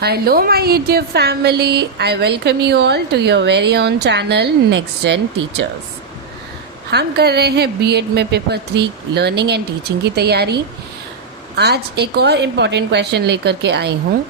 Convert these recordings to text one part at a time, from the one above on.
Hello my YouTube family, I welcome you all to your very own channel Next Gen Teachers। हम कर रहे हैं BEd में paper 3 learning and teaching की तैयारी। आज एक और इम्पॉर्टेंट क्वेश्चन लेकर के आई हूँ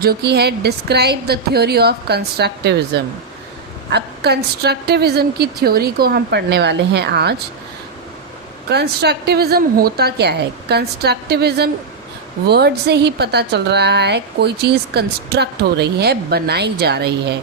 जो कि है describe the theory of constructivism. अब कंस्ट्रक्टिविज्म की थ्योरी को हम पढ़ने वाले हैं आज। कंस्ट्रक्टिविज्म होता क्या है? कंस्ट्रक्टिविज्म वर्ड से ही पता चल रहा है कोई चीज़ कंस्ट्रक्ट हो रही है, बनाई जा रही है।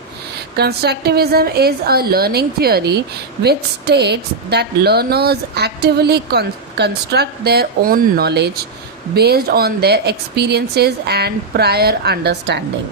Constructivism is a learning theory which states that learners actively construct their own knowledge based on their experiences and prior understanding.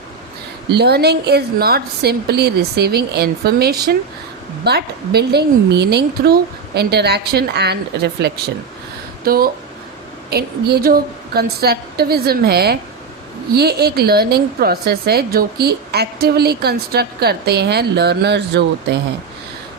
Learning is not simply receiving information but building meaning through interaction and reflection. तो ये जो constructivism है ये एक learning process है जो कि actively construct करते हैं लर्नर्स जो होते हैं।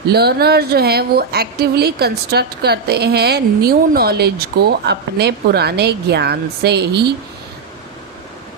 लर्नर्स जो हैं वो एक्टिवली कंस्ट्रक्ट करते हैं न्यू नॉलेज को अपने पुराने ज्ञान से ही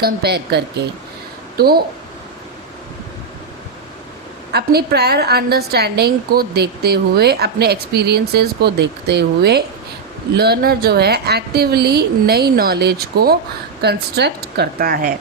कंपेयर करके। तो अपनी प्रायर अंडरस्टैंडिंग को देखते हुए, अपने एक्सपीरियंसेस को देखते हुए लर्नर जो है एक्टिवली नई नॉलेज को कंस्ट्रक्ट करता है।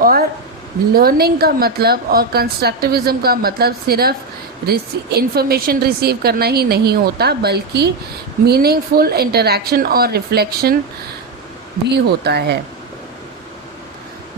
और लर्निंग का मतलब और कंस्ट्रक्टिविज्म का मतलब सिर्फ इंफॉर्मेशन रिसीव करना ही नहीं होता बल्कि मीनिंगफुल इंटरैक्शन और रिफ्लेक्शन भी होता है।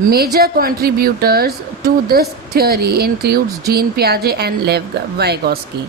Major contributors to this theory includes Jean पियाजे एंड लेव वाइगोस्की।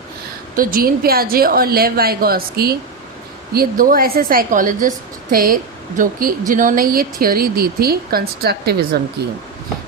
तो जीन पियाजे और लेव वाइगोस्की ये दो ऐसे साइकोलॉजिस्ट थे जो कि जिन्होंने ये थ्योरी दी थी कंस्ट्रक्टिविज्म की।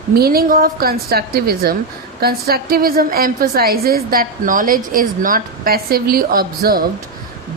Meaning of constructivism. Constructivism emphasizes that knowledge is not passively observed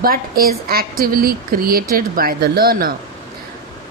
but is actively created by the learner.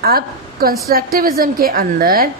अब कंस्ट्रक्टिविज्म के अंदर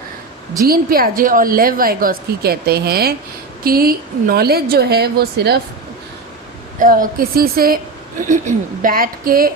जीन पियाजे और लेव वाइगोस्की कहते हैं कि नॉलेज जो है वो सिर्फ किसी से बैठ के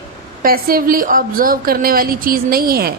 पैसिवली ऑब्जर्व करने वाली चीज़ नहीं है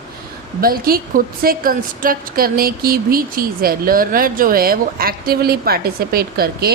बल्कि खुद से कंस्ट्रक्ट करने की भी चीज़ है। लर्नर जो है वो एक्टिवली पार्टिसिपेट करके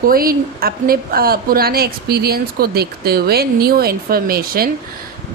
कोई अपने पुराने एक्सपीरियंस को देखते हुए न्यू इन्फॉर्मेशन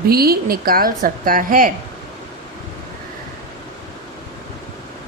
भी निकाल सकता है।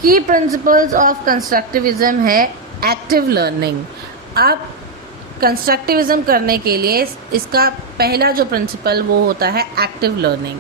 की प्रिंसिपल्स ऑफ कंस्ट्रक्टिविज्म है एक्टिव लर्निंग। अब कंस्ट्रक्टिविज्म करने के लिए इसका पहला जो प्रिंसिपल वो होता है active learning.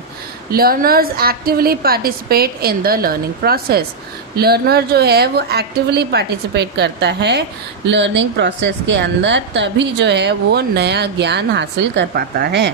Learners actively participate in the learning process. Learner जो है वो एक्टिवली पार्टिसिपेट करता है लर्निंग प्रोसेस के अंदर, तभी जो है वो नया ज्ञान हासिल कर पाता है।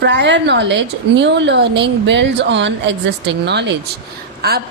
Prior knowledge, new learning builds on existing knowledge. अब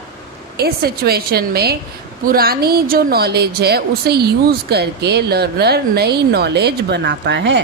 इस सिचुएशन में पुरानी जो नॉलेज है उसे यूज़ करके लर्नर नई नॉलेज बनाता है,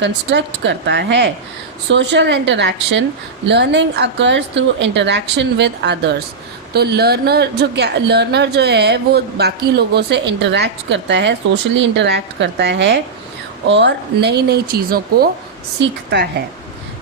कंस्ट्रक्ट करता है। Social interaction, learning occurs through interaction with others. तो लर्नर जो है वो बाकी लोगों से इंटरैक्ट करता है, सोशली इंटरैक्ट करता है और नई नई चीज़ों को सीखता है।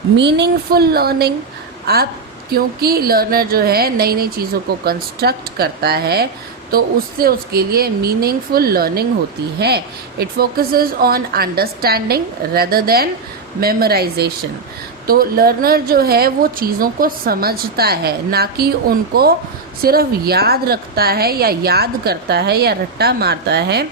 मीनिंगफुल लर्निंग, अब क्योंकि लर्नर जो है नई नई चीज़ों को कंस्ट्रक्ट करता है तो उससे उसके लिए मीनिंगफुल लर्निंग होती है। It focuses on understanding rather than memorisation. तो लर्नर जो है वो चीज़ों को समझता है, ना कि उनको सिर्फ याद रखता है या याद करता है या रट्टा मारता है।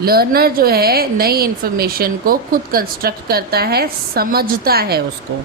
लर्नर जो है नई इन्फॉर्मेशन को खुद कंस्ट्रक्ट करता है, समझता है उसको।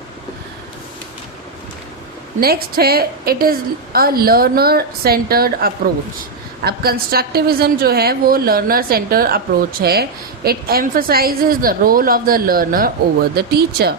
नेक्स्ट है it is a learner centred approach. अब कंस्ट्रक्टिविज्म जो है वो लर्नर सेंटर्ड अप्रोच है। It emphasises the role of the learner over the teacher.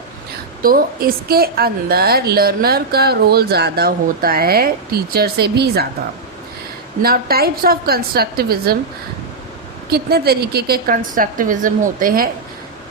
तो इसके अंदर लर्नर का रोल ज़्यादा होता है टीचर से भी ज़्यादा। नाउ टाइप्स ऑफ कंस्ट्रक्टिविज्म, कितने तरीके के कंस्ट्रक्टिविज्म होते हैं?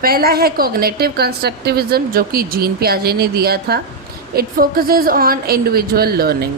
पहला है कॉग्निटिव कंस्ट्रक्टिविज्म जो कि जीन पियाजे ने दिया था। It focuses on individual learning.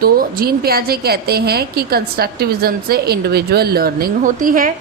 तो जीन पियाजे कहते हैं कि कंस्ट्रक्टिविज्म से इंडिविजुअल लर्निंग होती है।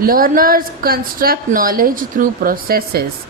Learners construct knowledge through processes.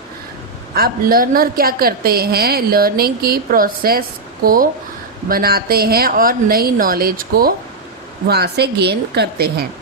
अब लर्नर क्या करते हैं? लर्निंग की प्रोसेस को बनाते हैं और नई नॉलेज को वहाँ से गेन करते हैं,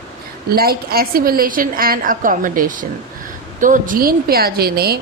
लाइक एसिमिलेशन एंड अकोमोडेशन। तो जीन पियाजे ने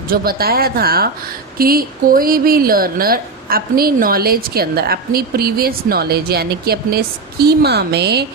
जो बताया था कि कोई भी लर्नर अपनी नॉलेज के अंदर, अपनी प्रीवियस नॉलेज यानी कि अपने स्कीमा में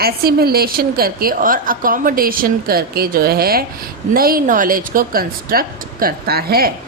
एसिमिलेशन करके और अकोमोडेशन करके जो है नई नॉलेज को कंस्ट्रक्ट करता है।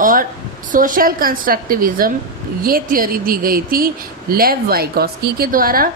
और सोशल कंस्ट्रक्टिविज्म ये थ्योरी दी गई थी लेव वाइगोस्की के द्वारा,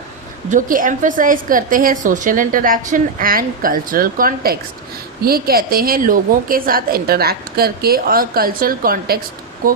जो कि एम्फेसाइज करते हैं social interaction and cultural context. ये कहते हैं लोगों के साथ इंटरैक्ट करके और कल्चरल कॉन्टेक्स्ट को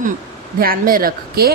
ध्यान में रख के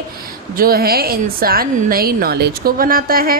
जो है इंसान नई नॉलेज को बनाता है।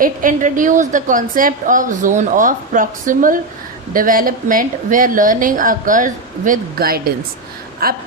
It introduce the concept of zone of proximal development where learning occurs with guidance. अब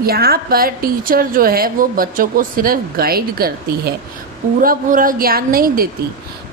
यहाँ पर टीचर जो है वो बच्चों को सिर्फ गाइड करती है, पूरा ज्ञान नहीं देती।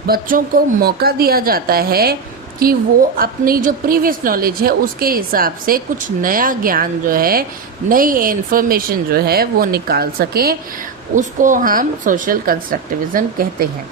बच्चों को मौका दिया जाता है कि वो अपनी जो प्रीवियस नॉलेज है उसके हिसाब से कुछ नया ज्ञान जो है, नई इन्फॉर्मेशन जो है वो निकाल सकें। उसको हम सोशल कंस्ट्रक्टिविज्म कहते हैं।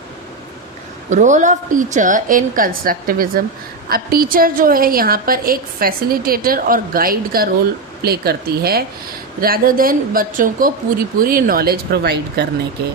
Role of teacher in constructivism. अब टीचर जो है यहाँ पर एक फैसिलिटेटर और गाइड का रोल प्ले करती है, रादर देन बच्चों को पूरी नॉलेज प्रोवाइड करने के।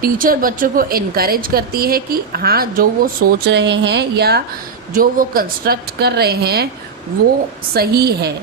टीचर बच्चों को इनकरेज करती है कि हाँ, जो वो सोच रहे हैं या जो वो कंस्ट्रक्ट कर रहे हैं वो सही है।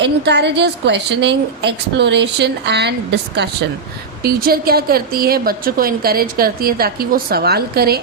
Encourages questioning, exploration and discussion. Teacher क्या करती है, बच्चों को इनकरेज करती है ताकि वो सवाल करें,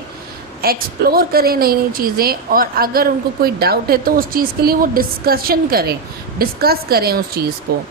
एक्सप्लोर करें नई चीज़ें, और अगर उनको कोई डाउट है तो उस चीज़ के लिए वो डिस्कस करें उस चीज़ को।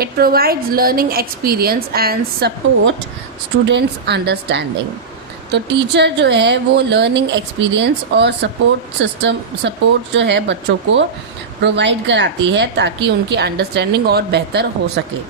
It provides learning experience and support students understanding. तो टीचर जो है वो लर्निंग एक्सपीरियंस और सपोर्ट जो है बच्चों को प्रोवाइड कराती है ताकि उनकी अंडरस्टैंडिंग और बेहतर हो सके।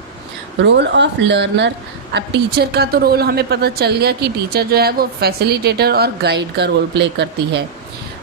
Role of learner. अब टीचर का तो रोल हमें पता चल गया कि टीचर जो है वो फैसिलिटेटर और गाइड का रोल प्ले करती है।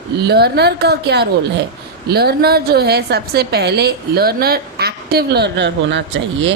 लर्नर का क्या रोल है? लर्नर जो है सबसे पहले लर्नर एक्टिव लर्नर होना चाहिए।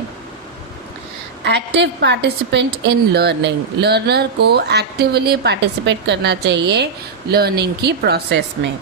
Active participant in learning. Learner को एक्टिवली पार्टिसिपेट करना चाहिए लर्निंग की प्रोसेस में।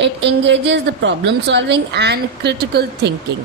It engages the problem solving and critical thinking.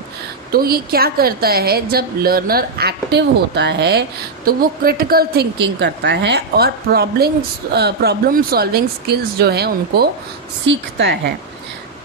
तो ये क्या करता है, जब लर्नर एक्टिव होता है तो वो क्रिटिकल थिंकिंग करता है और प्रॉब्लम सॉल्विंग स्किल्स जो हैं उनको सीखता है।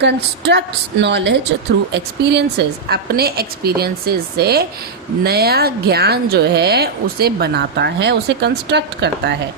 Constructs knowledge through experiences. अपने एक्सपीरियंसेस से नया ज्ञान जो है उसे बनाता है, उसे कंस्ट्रक्ट करता है।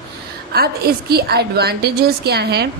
अब इसकी एडवांटेजेस क्या हैं?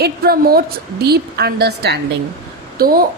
It promotes deep understanding. तो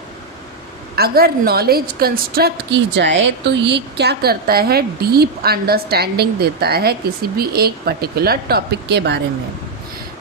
अगर नॉलेज कंस्ट्रक्ट की जाए तो ये क्या करता है, डीप अंडरस्टैंडिंग देता है किसी भी एक पर्टिकुलर टॉपिक के बारे में।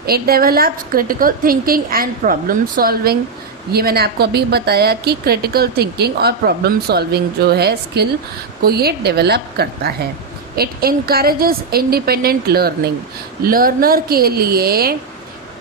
It develops critical thinking and problem solving. ये मैंने आपको अभी बताया कि क्रिटिकल थिंकिंग और प्रॉब्लम सॉल्विंग जो है स्किल को ये डेवलप करता है। It encourages independent learning. Learner के लिए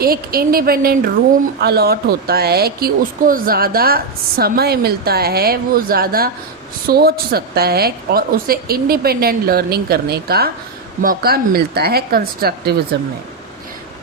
एक इंडिपेंडेंट रूम अलॉट होता है कि उसको ज़्यादा समय मिलता है, वो ज़्यादा सोच सकता है और उसे इंडिपेंडेंट लर्निंग करने का मौका मिलता है कंस्ट्रक्टिविज्म में।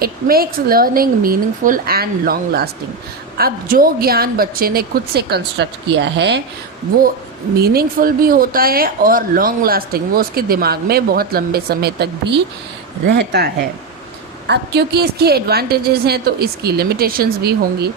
It makes learning meaningful and long lasting. अब जो ज्ञान बच्चे ने खुद से कंस्ट्रक्ट किया है वो मीनिंगफुल भी होता है और लॉन्ग लास्टिंग, वो उसके दिमाग में बहुत लंबे समय तक भी रहता है। अब क्योंकि इसकी एडवांटेजेस हैं तो इसकी लिमिटेशंस भी होंगी।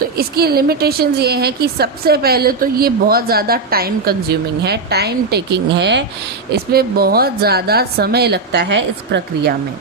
तो इसकी लिमिटेशंस ये हैं कि सबसे पहले तो ये बहुत ज़्यादा टाइम कंज्यूमिंग है, टाइम टेकिंग है, इसमें बहुत ज़्यादा समय लगता है इस प्रक्रिया में।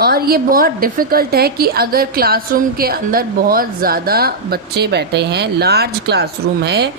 और ये बहुत डिफ़िकल्ट है कि अगर क्लासरूम के अंदर बहुत ज़्यादा बच्चे बैठे हैं, लार्ज क्लासरूम है,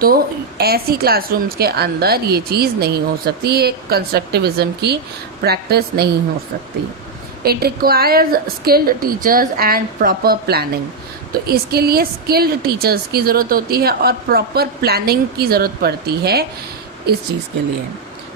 तो ऐसी क्लासरूम्स के अंदर ये चीज़ नहीं हो सकती, ये कंस्ट्रक्टिविज्म की प्रैक्टिस नहीं हो सकती। It requires skilled teachers and proper planning. तो इसके लिए स्किल्ड टीचर्स की ज़रूरत होती है और प्रॉपर प्लानिंग की ज़रूरत पड़ती है इस चीज़ के लिए।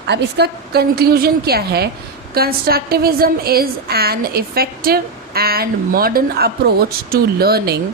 अब इसका कंक्लूजन क्या है? Constructivism is an effective and modern approach to learning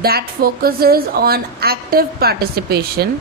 that focuses on active participation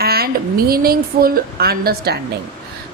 and meaningful understanding.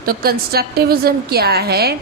तो कंस्ट्रक्टिविज्म क्या है?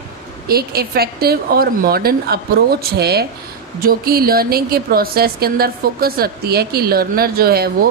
एक इफ़ेक्टिव और मॉडर्न अप्रोच है जो कि लर्निंग के प्रोसेस के अंदर फोकस रखती है कि लर्नर जो है वो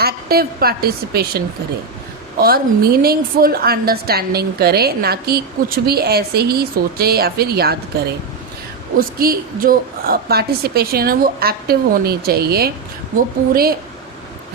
एक्टिव पार्टिसिपेशन करे और मीनिंगफुल अंडरस्टैंडिंग करे, ना कि कुछ भी ऐसे ही सोचे या फिर याद करे। उसकी जो पार्टिसिपेशन है वो एक्टिव होनी चाहिए, वो पूरे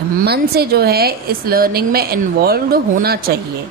मन से जो है इस लर्निंग में इन्वॉल्व होना चाहिए।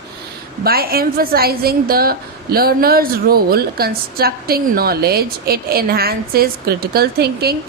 By emphasizing the learner's role constructing knowledge, it enhances critical thinking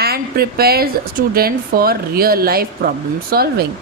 and prepares student for real life problem solving.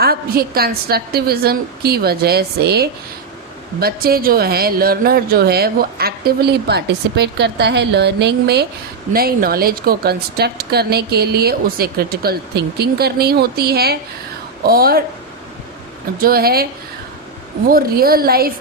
अब ये कंस्ट्रक्टिविज्म की वजह से बच्चे जो हैं, लर्नर जो है वो एक्टिवली पार्टिसिपेट करता है लर्निंग में। नई नॉलेज को कंस्ट्रक्ट करने के लिए उसे क्रिटिकल थिंकिंग करनी होती है और जो है वो रियल लाइफ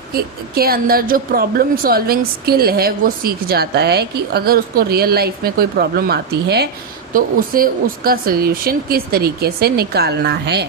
के अंदर जो प्रॉब्लम सॉल्विंग स्किल है वो सीख जाता है कि अगर उसको रियल लाइफ में कोई प्रॉब्लम आती है तो उसे उसका सल्यूशन किस तरीके से निकालना है।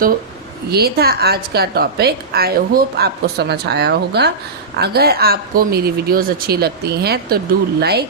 तो ये था आज का टॉपिक। आई होप आपको समझ आया होगा। अगर आपको मेरी वीडियोस अच्छी लगती हैं तो do like,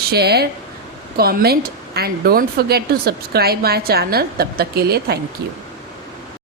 share, comment and don't forget to subscribe my channel. तब तक के लिए थैंक यू।